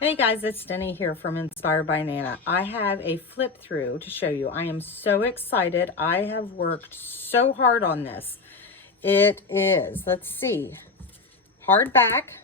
Hey guys, it's Denny here from Inspired by Nana. I have a flip through to show you. I am so excited. I have worked so hard on this. It is, let's see, hard back,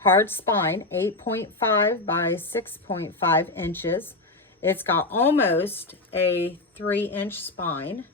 hard spine, 8.5 by 6.5 inches. It's got almost a 3-inch spine.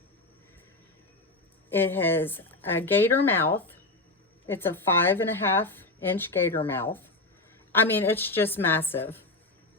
It has a gator mouth. It's a 5.5-inch gator mouth. I mean, it's just massive.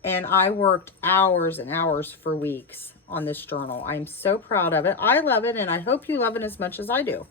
And I worked hours and hours for weeks on this journal. I'm so proud of it. I love it, and I hope you love it as much as I do.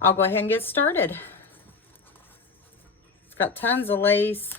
I'll go ahead and get started. It's got tons of lace.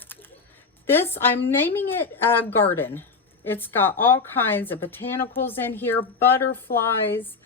This, I'm naming it Garden. It's got all kinds of botanicals in here, butterflies.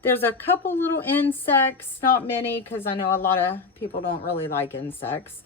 There's a couple little insects, not many, because I know a lot of people don't really like insects.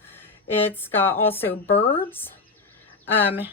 It's got also birds. You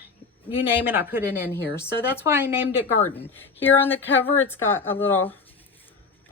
name it, I put it in here. So that's why I named it Garden. Here on the cover, it's got a little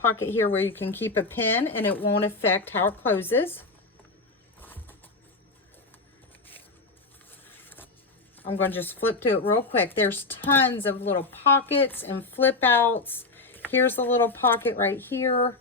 pocket here where you can keep a pen and it won't affect how it closes. I'm going to just flip to it real quick. There's tons of little pockets and flip outs. Here's a little pocket right here.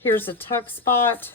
Here's a tuck spot.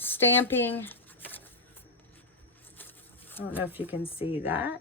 Stamping. I don't know if you can see that.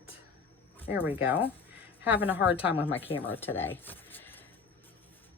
There we go. Having a hard time with my camera today.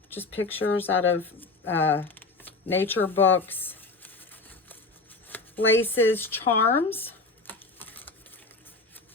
Just pictures out of nature books. Laces, charms.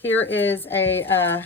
Here is a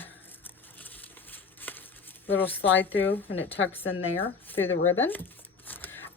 little slide through and it tucks in there through the ribbon.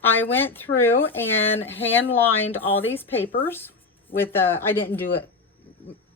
I went through and hand lined all these papers with I didn't do it,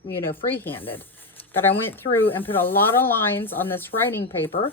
you know, free-handed, but I went through and put a lot of lines on this writing paper.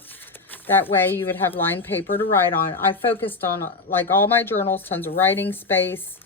That way you would have lined paper to write on. I focused on, like all my journals, tons of writing space,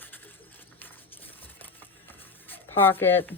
pocket,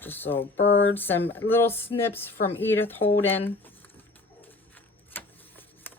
just little birds, some little snips from Edith Holden,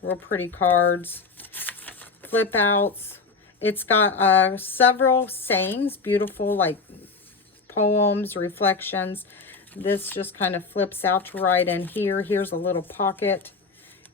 real pretty cards. Flip outs. It's got several sayings, beautiful like poems, reflections. This just kind of flips out to write in here. Here's a little pocket,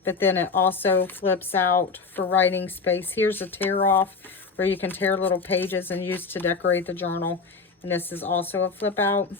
but then it also flips out for writing space. Here's a tear off where you can tear little pages and use to decorate the journal. And this is also a flip out.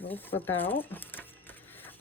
Little flip out.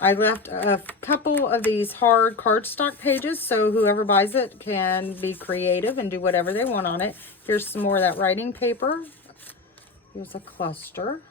I left a couple of these hard cardstock pages so whoever buys it can be creative and do whatever they want on it. Here's some more of that writing paper. Here's a cluster.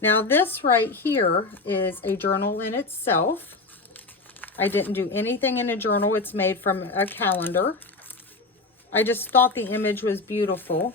Now this right here is a journal in itself. I didn't do anything in a journal. It's made from a calendar. I just thought the image was beautiful.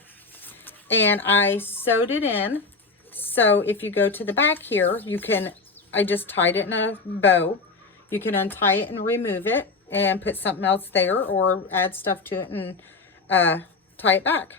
And I sewed it in. So if you go to the back here, you can, I just tied it in a bow. You can untie it and remove it and put something else there or add stuff to it and tie it back.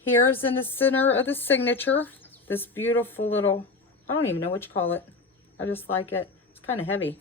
Here's in the center of the signature, this beautiful little, I don't even know what you call it. I just like it. It's kind of heavy.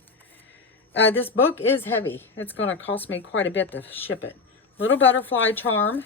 This book is heavy. It's going to cost me quite a bit to ship it. Little butterfly charm.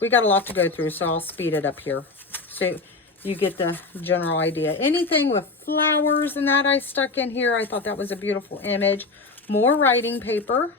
We got a lot to go through, so I'll speed it up here. So you get the general idea. Anything with flowers and that I stuck in here. I thought that was a beautiful image. More writing paper.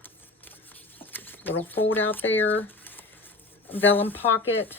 Little fold out there. Vellum pocket.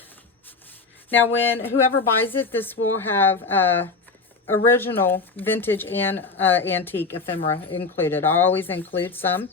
Now when whoever buys it, this will have original vintage and antique ephemera included. I always include some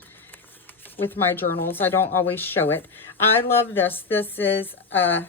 with my journals. I don't always show it. I love this. This is a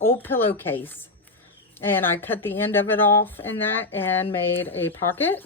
old pillowcase. And I cut the end of it off in that and made a pocket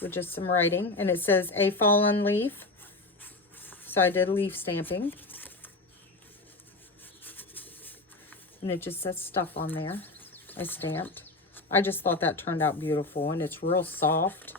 with just some writing. And it says a fallen leaf. So I did leaf stamping. And it just says stuff on there. I stamped. I just thought that turned out beautiful. And it's real soft.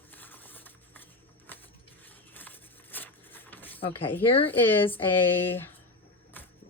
Okay, here is a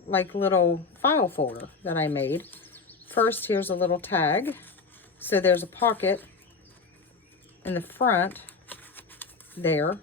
like little file folder that I made. First, here's a little tag. So there's a pocket in the front there.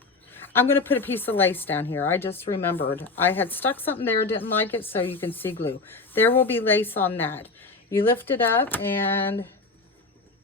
I'm going to put a piece of lace down here. I just remembered. I had stuck something there, didn't like it, so you can see glue. There will be lace on that. You lift it up and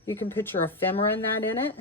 you can put your ephemera in it.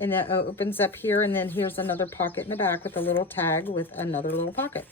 And that opens up here, and then here's another pocket in the back with a little tag with another little pocket.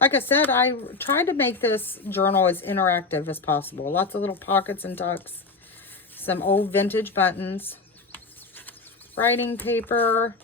Like I said, I tried to make this journal as interactive as possible. Lots of little pockets and tucks. Some old vintage buttons. Writing paper.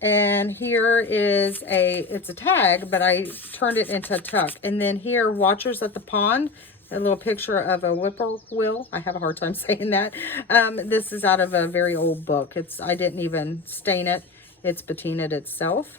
And here is it's a tag, but I turned it into a tuck. And then here, Watchers at the Pond. A little picture of a whippoorwill. I have a hard time saying that. This is out of a very old book. I didn't even stain it. It's patinaed itself.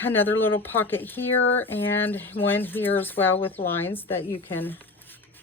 Another little pocket here, and one here as well with lines that you can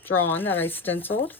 draw on that I stenciled.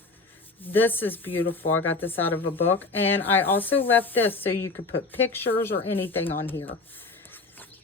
This is beautiful. I got this out of a book. And I also left this so you could put pictures or anything on here.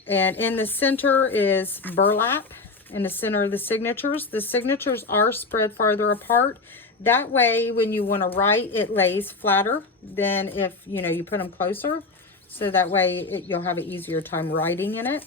And in the center is burlap. In the center of the signatures are spread farther apart. That way, when you want to write, it lays flatter than if, you put them closer. So that way, you'll have an easier time writing in it.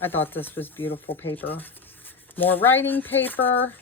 I thought this was beautiful paper. More writing paper.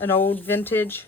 An old vintage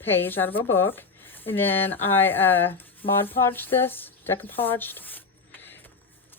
page out of a book. And then I Mod Podged this, decoupaged.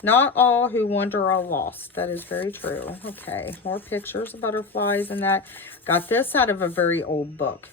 Not all who wander are lost. That is very true. Okay, more pictures of butterflies and that. Got this out of a very old book.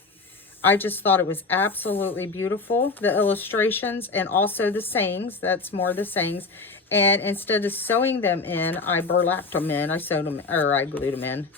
I just thought it was absolutely beautiful. The illustrations and also the sayings. That's more the sayings. And instead of sewing them in, I burlapped them in. I sewed them, or I glued them in.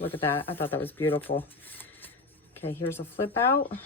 Look at that. I thought that was beautiful. Okay, here's a flip out.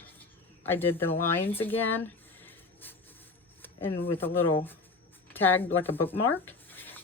I did the lines again. And with a little tag like a bookmark.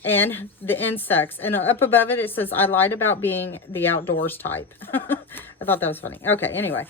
And the insects. And up above it, it says, I lied about being the outdoors type. I thought that was funny. Okay, anyway.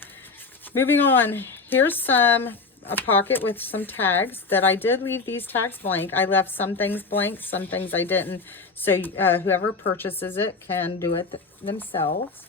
Moving on. Here's a pocket with some tags that I did leave these tags blank. I left some things blank, some things I didn't. So whoever purchases it can do it themselves.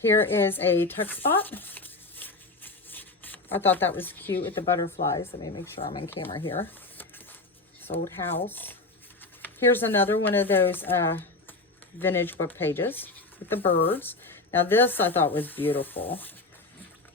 Here is a tuck spot. I thought that was cute with the butterflies. Let me make sure I'm in camera here. This old house. Here's another one of those vintage book pages with the birds. Now this I thought was beautiful.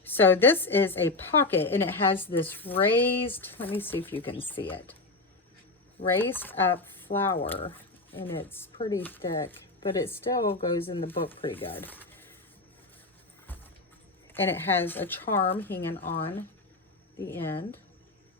So this is a pocket, and it has this raised, let me see if you can see it, raised up flower, and it's pretty thick, but it still goes in the book pretty good. And it has a charm hanging on the end,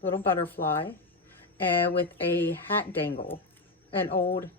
little butterfly, and with a hat dangle, an old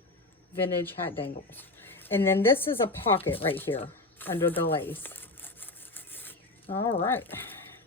vintage hat dangles. And then this is a pocket right here under the lace. All right,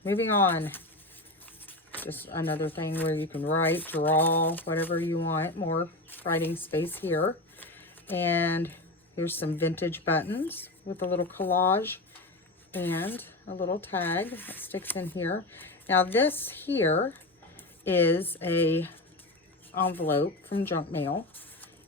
moving on. Just another thing where you can write, draw, whatever you want. More writing space here. And here's some vintage buttons with a little collage and a little tag that sticks in here. Now this here is a envelope from junk mail,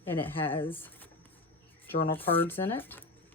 and it has journal cards in it.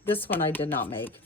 This one I did not make.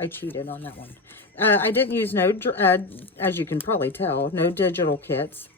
I cheated on that one. I didn't use as you can probably tell, no digital kits.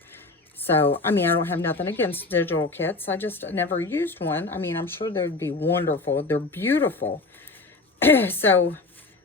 So, I mean, I don't have nothing against digital kits. I just never used one. I mean, I'm sure they'd be wonderful. They're beautiful. So,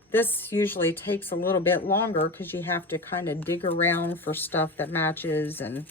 this usually takes a little bit longer because you have to kind of dig around for stuff that matches and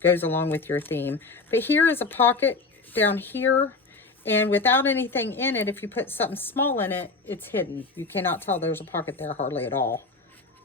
goes along with your theme. But here is a pocket down here. And without anything in it, if you put something small in it, it's hidden. You cannot tell there's a pocket there hardly at all.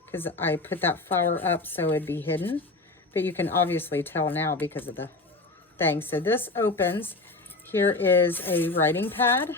Because I put that flower up so it'd be hidden. But you can obviously tell now because of the thing. So this opens. Here is a writing pad.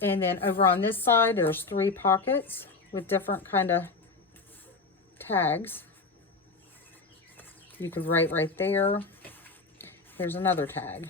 And then over on this side, there's 3 pockets with different kind of tags. You could write right there. Here's another tag.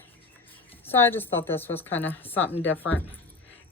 So I just thought this was kind of something different.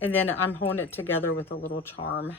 And then I'm holding it together with a little charm.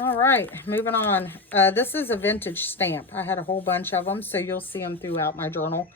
All right, moving on. This is a vintage stamp. I had a whole bunch of them, so you'll see them throughout my journal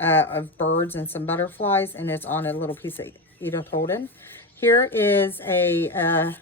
of birds and some butterflies. And it's on a little piece of Edith Holden. Here is a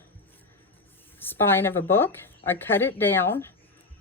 spine of a book. I cut it down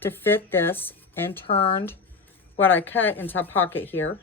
to fit this and turned what I cut into a pocket here,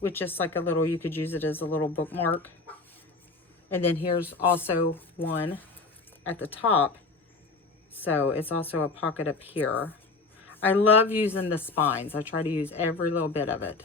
which is like a little, you could use it as a little bookmark. And then here's also one at the top. So it's also a pocket up here. I love using the spines. I try to use every little bit of it.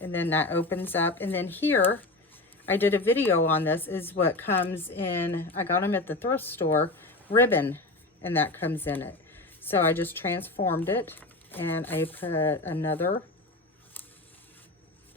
And then that opens up. And then here, I did a video on this, is what comes in, I got them at the thrift store, ribbon, and that comes in it. So I just transformed it, and I put another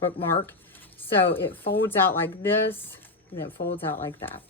bookmark. So it folds out like this, and it folds out like that.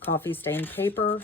Coffee stained paper.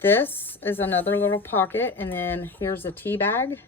This is another little pocket, and then here's a tea bag.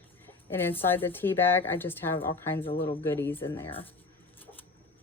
And inside the tea bag, I just have all kinds of little goodies in there.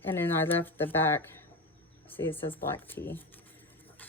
And then I left the back, see it says black tea.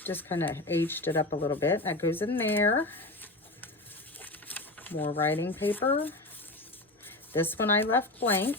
Just kind of aged it up a little bit. That goes in there. More writing paper. This one I left blank.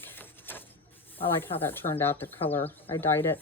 I like how that turned out, the color. I dyed it.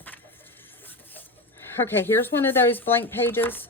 Okay, here's one of those blank pages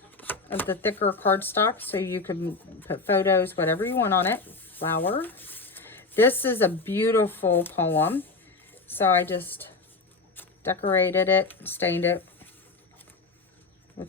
of the thicker cardstock, so you can put photos, whatever you want on it. Flower. This is a beautiful poem. So I just decorated it, stained it with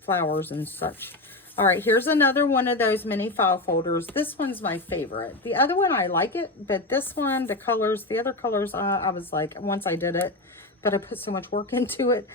flowers and such. All right, here's another one of those mini file folders. This one's my favorite. The other one, I like it, but this one, the colors, the other colors, I was like, once I did it, but I put so much work into it,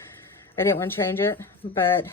I didn't want to change it. But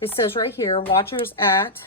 it says right here, watchers at,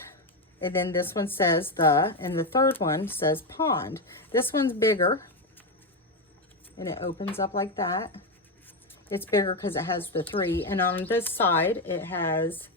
and then this one says the, and the third one says pond. This one's bigger, and it opens up like that. It's bigger because it has the 3. And on this side, it has,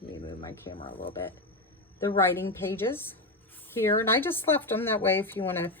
let me move my camera a little bit, the writing pages here. And I just left them that way if you want to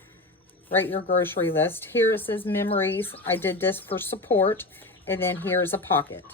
write your grocery list. Here it says memories. I did this for support. And then here's a pocket.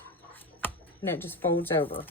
And it just folds over.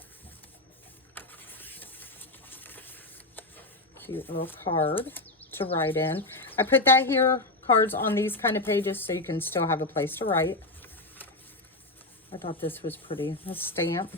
Cute little card to write in. I put that here, cards on these kind of pages, so you can still have a place to write. I thought this was pretty. A stamp,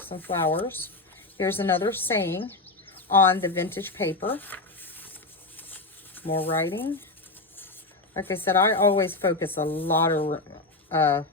some flowers. Here's another saying on the vintage paper. More writing. Like I said, I always focus a lot of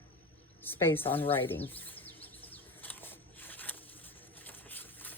space on writing.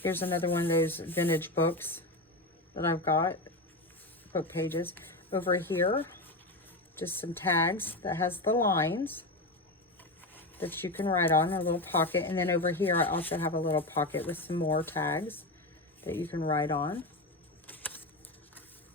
Here's another one of those vintage books that I've got. Book pages. Over here, just some tags that has the lines that you can write on, a little pocket. And then over here, I also have a little pocket with some more tags that you can write on.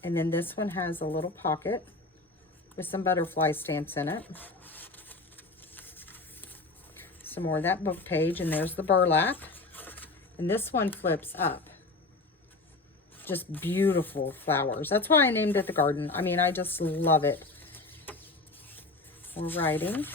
And then this one has a little pocket with some butterfly stamps in it. Some more of that book page, and there's the burlap. And this one flips up. Just beautiful flowers. That's why I named it the garden. I mean, I just love it. More writing.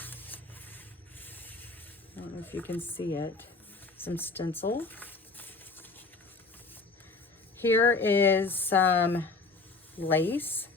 I don't know if you can see it. Some stencil. Here is some lace.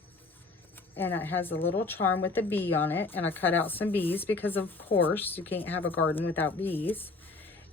And it has a little charm with a bee on it. And I cut out some bees because, of course, you can't have a garden without bees.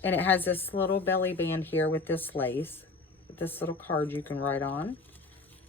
And it has this little belly band here with this lace. With this little card you can write on.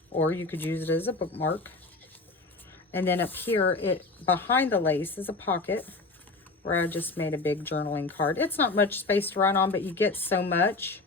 Or you could use it as a bookmark. And then up here, behind the lace is a pocket where I just made a big journaling card. It's not much space to write on, but you get so much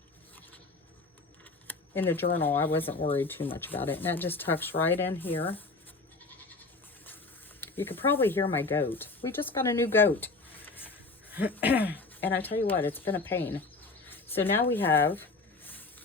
in the journal. I wasn't worried too much about it. And that just tucks right in here. You could probably hear my goat. We just got a new goat. And I tell you what, it's been a pain. So now we have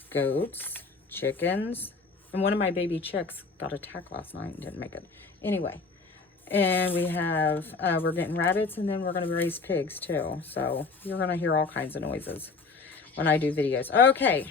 goats, chickens, and one of my baby chicks got attacked last night and didn't make it. Anyway, and we have, we're getting rabbits, and then we're going to raise pigs too. So you're going to hear all kinds of noises when I do videos. Okay,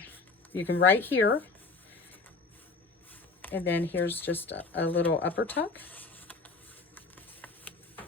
you can write here. And then here's just a little upper tuck.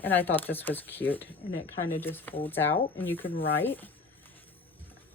And I thought this was cute. And it kind of just folds out, and you can write.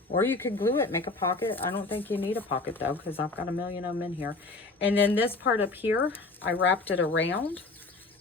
Or you could glue it, make a pocket. I don't think you need a pocket though, because I've got a million of them in here. And then this part up here, I wrapped it around.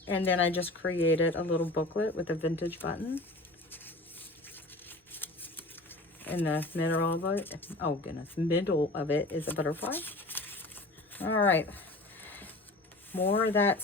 And then I just created a little booklet with a vintage button. In the middle of it, oh goodness, middle of it is a butterfly. All right, more of that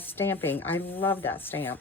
stamping. I love that stamp.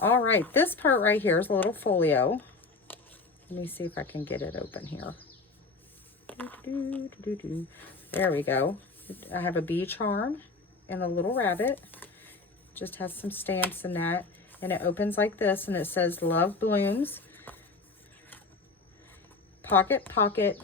All right, this part right here is a little folio. Let me see if I can get it open here. There we go. I have a bee charm and a little rabbit. Just has some stamps in that, and it opens like this, and it says Love Blooms. Pocket, pocket,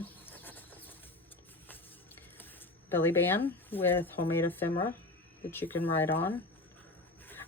belly band with homemade ephemera that you can write on.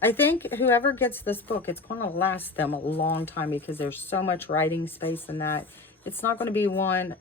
I think whoever gets this book, it's going to last them a long time because there's so much writing space in that. It's not going to be one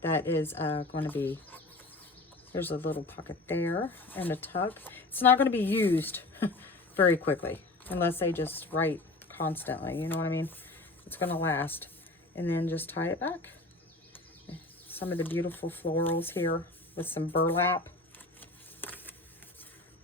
that is going to be, there's a little pocket there and a tuck. It's not going to be used very quickly unless they just write constantly, you know what I mean? It's going to last. And then just tie it back. Some of the beautiful florals here with some burlap.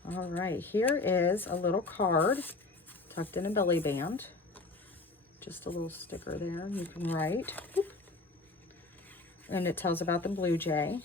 All right, here is a little card tucked in a belly band. Just a little sticker there you can write. And it tells about the blue jay.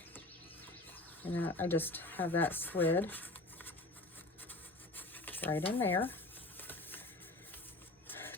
And I just have that slid right in there.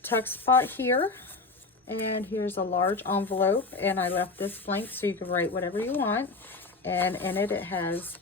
Tuck spot here. And here's a large envelope, and I left this blank so you can write whatever you want. And in it, it has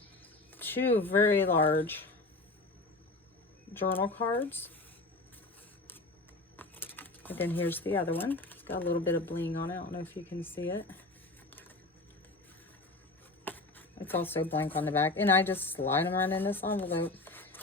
2 very large journal cards. And then here's the other one. It's got a little bit of bling on it. I don't know if you can see it. It's also blank on the back. And I just slide them right in this envelope.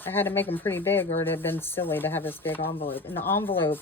I had to make them pretty big, or it would have been silly to have this big envelope. And the envelope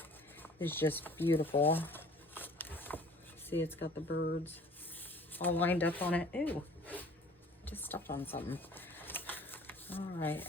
is just beautiful. See, it's got the birds all lined up on it. Ew, just stepped on something. All right,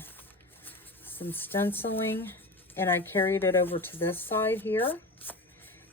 some stenciling, and I carried it over to this side here.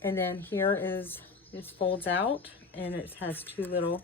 And then here is, this folds out, and it has 2 little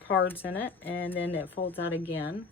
cards in it, and then it folds out again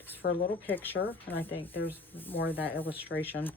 just for a little picture. And I think there's more of that illustration.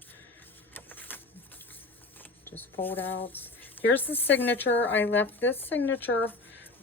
Just fold outs. Here's the signature. I left this signature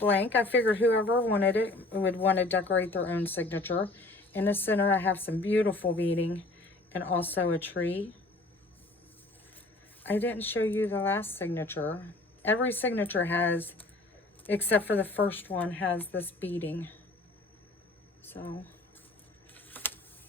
blank. I figured whoever wanted it would want to decorate their own signature. In the center, I have some beautiful beading and also a tree. I didn't show you the last signature. Every signature has, except for the first one, has this beading. So,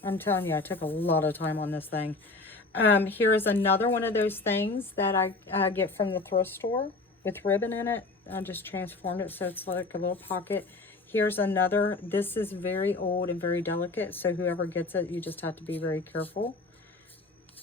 I'm telling you, I took a lot of time on this thing. Here is another one of those things that I get from the thrift store with ribbon in it. I just transformed it so it's like a little pocket. Here's another. This is very old and very delicate, so whoever gets it, you just have to be very careful.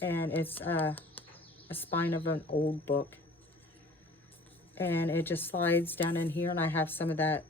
And it's a spine of an old book. And it just slides down in here, and I have some of that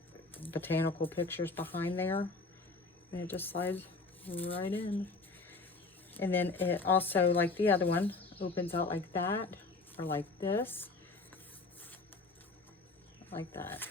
botanical pictures behind there. And it just slides right in. And then it also, like the other one, opens out like that, or like this, like that.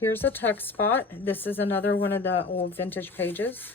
Here's a tuck spot. This is another one of the old vintage pages,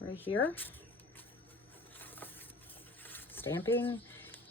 right here. Stamping.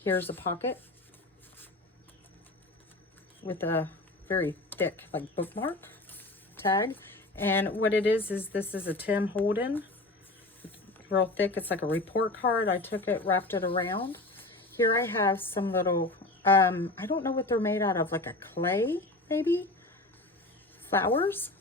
Here's a pocket with a very thick, like, bookmark tag. And what it is this is a Tim Holden. Real thick. It's like a report card. I took it, wrapped it around. Here I have some little, I don't know what they're made out of, like a clay, maybe? Flowers.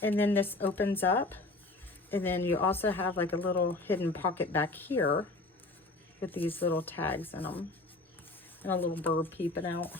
And then this opens up. And then you also have like a little hidden pocket back here with these little tags in them. And a little bird peeping out.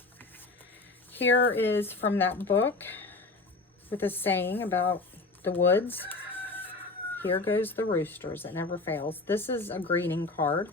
Here is from that book with a saying about the woods. Here goes the roosters. It never fails. This is a greeting card.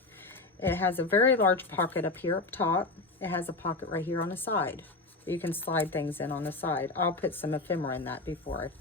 It has a very large pocket up here up top. It has a pocket right here on the side. You can slide things in on the side. I'll put some ephemera in that before.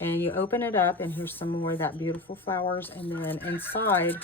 And you open it up, and here's some more of that beautiful flowers. And then inside,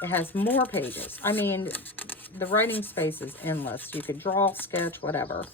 it has more pages. I mean, the writing space is endless. You could draw, sketch, whatever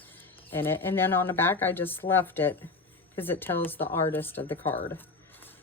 in it. And then on the back, I just left it because it tells the artist of the card.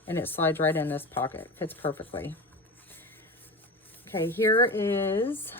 And it slides right in this pocket. Fits perfectly. Okay, here is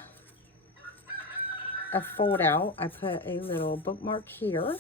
a fold out. I put a little bookmark here,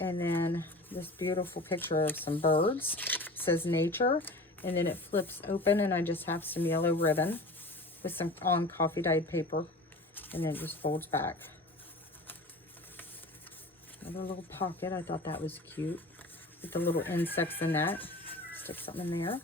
and then this beautiful picture of some birds. It says nature, and then it flips open, and I just have some yellow ribbon with some on coffee dyed paper, and then it just folds back. Another little pocket. I thought that was cute with the little insects in that. Stick something in there.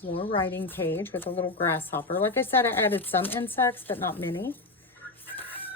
More writing page with a little grasshopper. Like I said, I added some insects, but not many.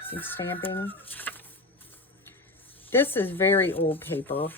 Some stamping. This is very old paper.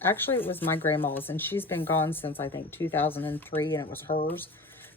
Actually, it was my grandma's, and she's been gone since, I think, 2003, and it was hers.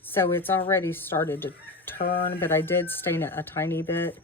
So it's already started to turn, but I did stain it a tiny bit.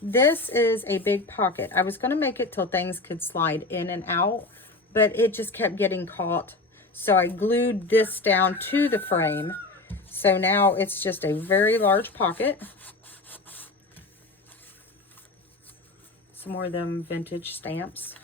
This is a big pocket. I was going to make it till things could slide in and out, but it just kept getting caught. So I glued this down to the frame. So now it's just a very large pocket. Some more of them vintage stamps.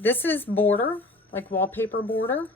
This is border, like wallpaper border,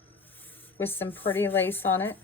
with some pretty lace on it.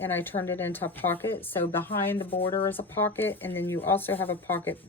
And I turned it into a pocket. So behind the border is a pocket, and then you also have a pocket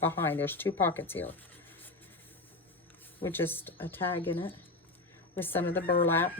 behind. There's two pockets here with just a tag in it with some of the burlap.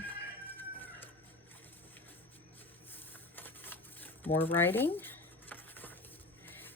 More writing.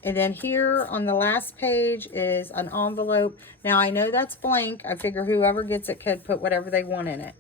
And then here on the last page is an envelope. Now I know that's blank. I figure whoever gets it could put whatever they want in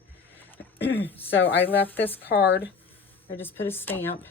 it. So I left this card. I just put a stamp.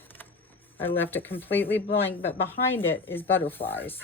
I left it completely blank, but behind it is butterflies.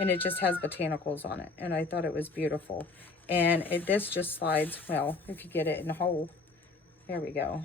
And it just has botanicals on it. And I thought it was beautiful. And this just slides, well, if you get it in the hole. There we go.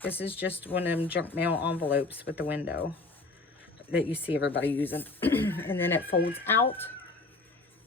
This is just one of them junk mail envelopes with the window that you see everybody using. And then it folds out.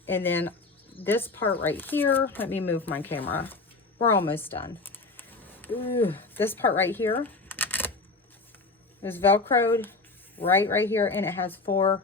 And then this part right here, let me move my camera. We're almost done. Ooh, this part right here is Velcroed right here, and it has 4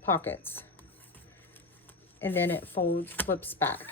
pockets. And then it flips back.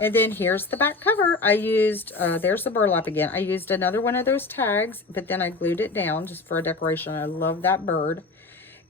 And then here's the back cover. I used, there's the burlap again. I used another one of those tags, but then I glued it down just for a decoration. I love that bird.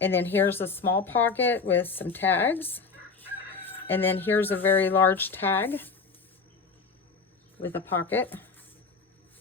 And then here's a small pocket with some tags. And then here's a very large tag with a pocket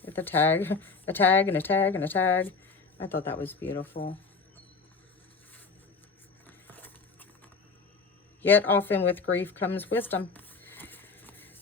with a tag and a tag and a tag. I thought that was beautiful. Yet often with grief comes wisdom.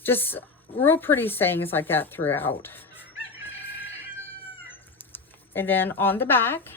Just real pretty sayings like that throughout. And then on the back,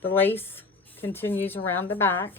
the lace continues around the back.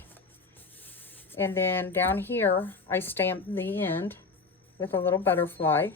And then down here, I stamped the end with a little butterfly.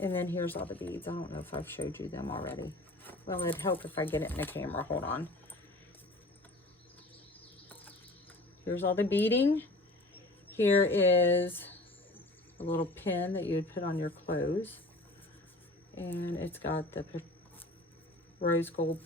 And then here's all the beads. I don't know if I've showed you them already. Well, it'd help if I get it in the camera. Hold on. Here's all the beading. Here is a little pin that you would put on your clothes. And it's got the rose gold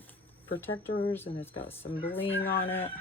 protectors, and it's got some bling on it.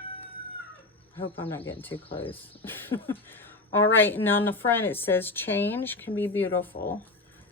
I hope I'm not getting too close. All right, and on the front it says change can be beautiful.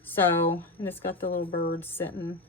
So, and it's got the little bird sitting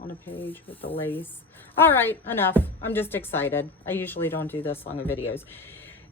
on a page with the lace. All right, enough. I'm just excited. I usually don't do this long of videos.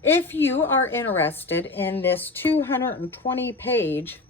If you are interested in this 220 page,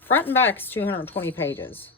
front and back is 220 pages.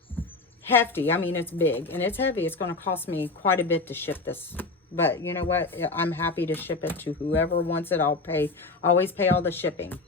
Hefty. I mean, it's big and it's heavy. It's going to cost me quite a bit to ship this. But you know what? I'm happy to ship it to whoever wants it. I'll pay, always pay all the shipping.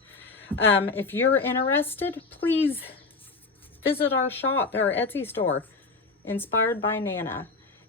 If you're interested, please visit our shop, our Etsy store, Inspired by Nana.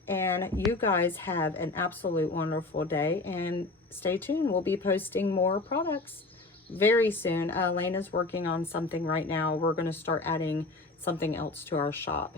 And you guys have an absolute wonderful day. And stay tuned. We'll be posting more products very soon. Elena's working on something right now. We're going to start adding something else to our shop.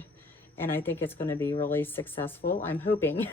And I think it's going to be really successful. I'm hoping.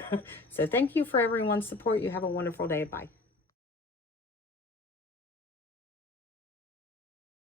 So thank you for everyone's support. You have a wonderful day. Bye.